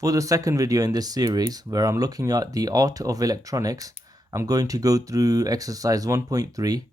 For the second video in this series, where I'm looking at the art of electronics, I'm going to go through exercise 1.3,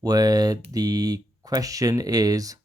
where the question is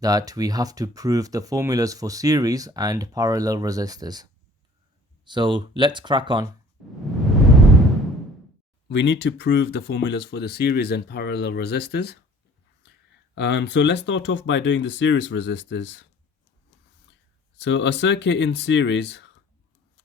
that we have to prove the formulas for series and parallel resistors. So let's crack on. We need to prove the formulas for the series and parallel resistors. So let's start off by doing the series resistors. So a circuit in series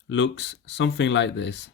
looks something like this.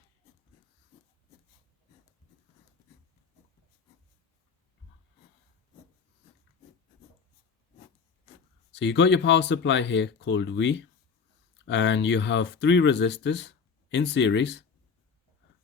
So you got your power supply here called V, and you have three resistors in series.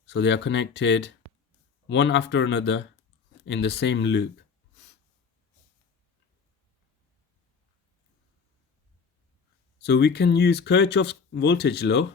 So they are connected one after another in the same loop. So we can use Kirchhoff's voltage law,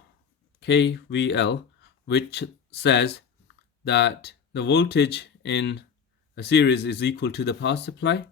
KVL, which says that the voltage in a series is equal to the power supply.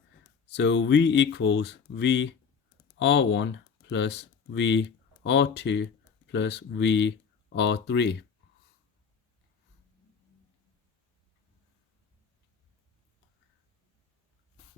So V equals VR1 plus VR2 plus VR3.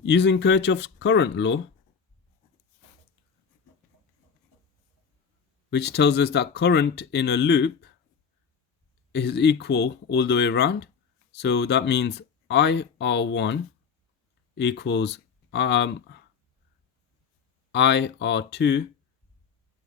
Using Kirchhoff's current law, which tells us that current in a loop is equal all the way around. So that means IR1 equals IR2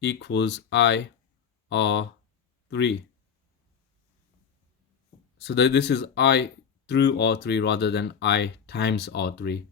equals IR3. So that this is I through R3 rather than I times R3.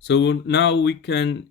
So now we can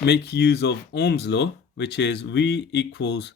make use of Ohm's law, which is V equals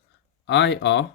IR,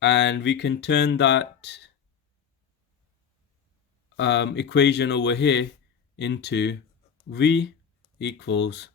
and we can turn that equation over here into V equals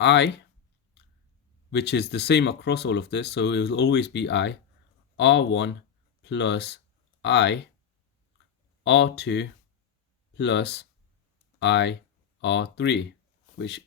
I, which is the same across all of this, so it will always be I, R1 plus I, R2 plus I, R3, which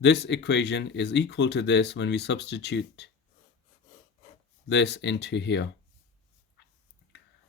this equation is equal to this when we substitute this into here.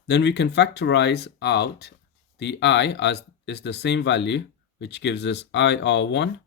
Then we can factorize out the I as is the same value, which gives us IR1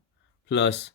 plus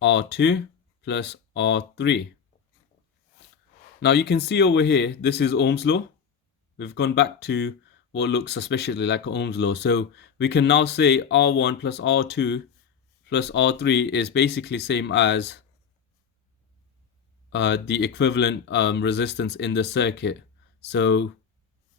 R2 plus R3. Now you can see over here, this is Ohm's law. We've gone back to what looks suspiciously like Ohm's law. So we can now say R1 plus R2 plus R3 is basically same as the equivalent resistance in the circuit. So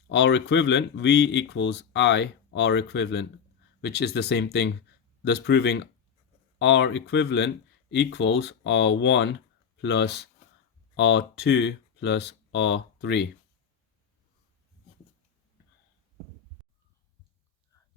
R equivalent, V equals I R equivalent, which is the same thing, thus proving R equivalent equals R1 plus R2 plus R3.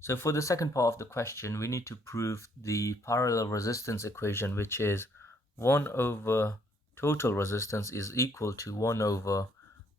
So for the second part of the question, we need to prove the parallel resistance equation, which is 1 over total resistance is equal to 1 over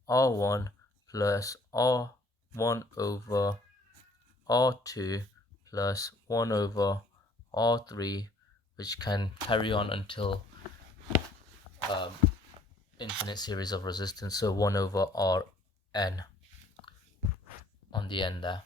R1 plus R1 over R2 plus 1 over R3, which can carry on until infinite series of resistance, so 1 over Rn on the end there.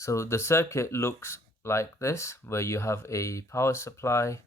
So the circuit looks like this, where you have a power supply,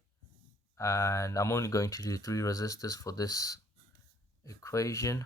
and I'm only going to do 3 resistors for this equation.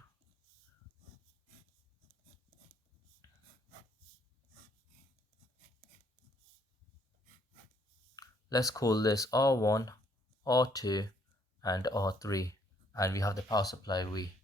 Let's call this R1, R2 and R3, and we have the power supply V.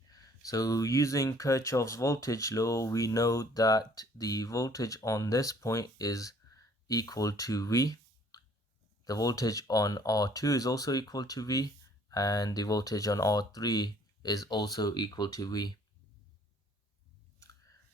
So using Kirchhoff's voltage law, we know that the voltage on this point is equal to V. The voltage on R2 is also equal to V, and the voltage on R3 is also equal to V.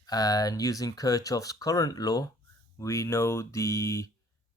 And using Kirchhoff's current law, we know the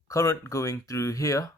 current going through here,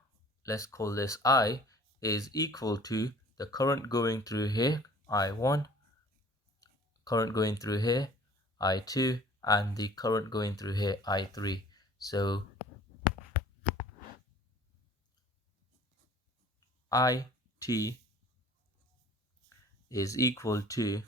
let's call this I, is equal to the current going through here, I1, current going through here, I2, and the current going through here I3. So IT is equal to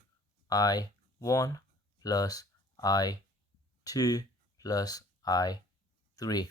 I1 plus I2 plus I3.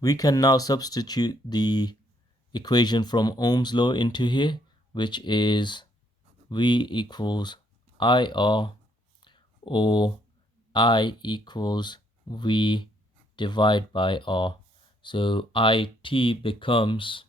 We can now substitute the equation from Ohm's law into here, which is V equals IR, or I equals V divided by R. So IT becomes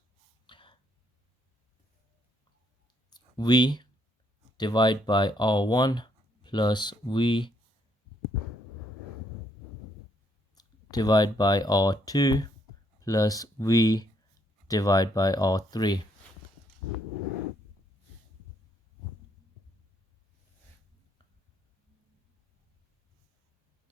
V divided by R1 plus V divided by R2 plus V divided by R3.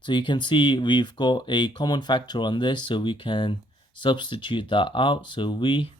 So you can see we've got a common factor on this, so we can substitute that out. So V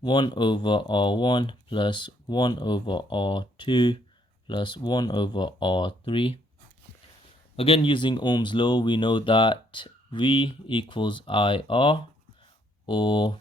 1 over R1 plus 1 over R2 plus 1 over R3. Again, using Ohm's law, we know that V equals IR, or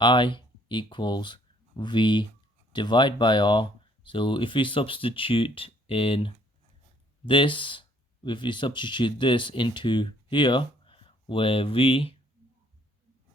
I equals V divided by R. So if we substitute this into here, where V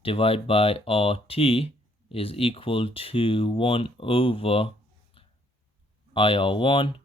divided by RT is equal to 1 over IR1,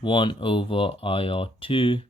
1 over IR2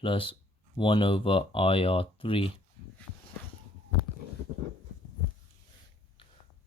plus 1 over IR3.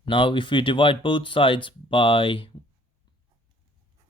Now if we divide both sides by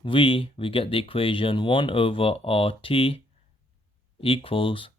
V, we get the equation 1 over RT equals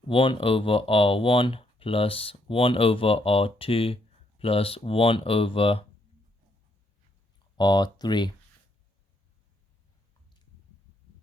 1 over R1 plus 1 over R2 plus 1 over R3.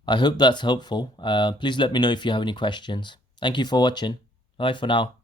I hope that's helpful. Please let me know if you have any questions. Thank you for watching. Bye for now.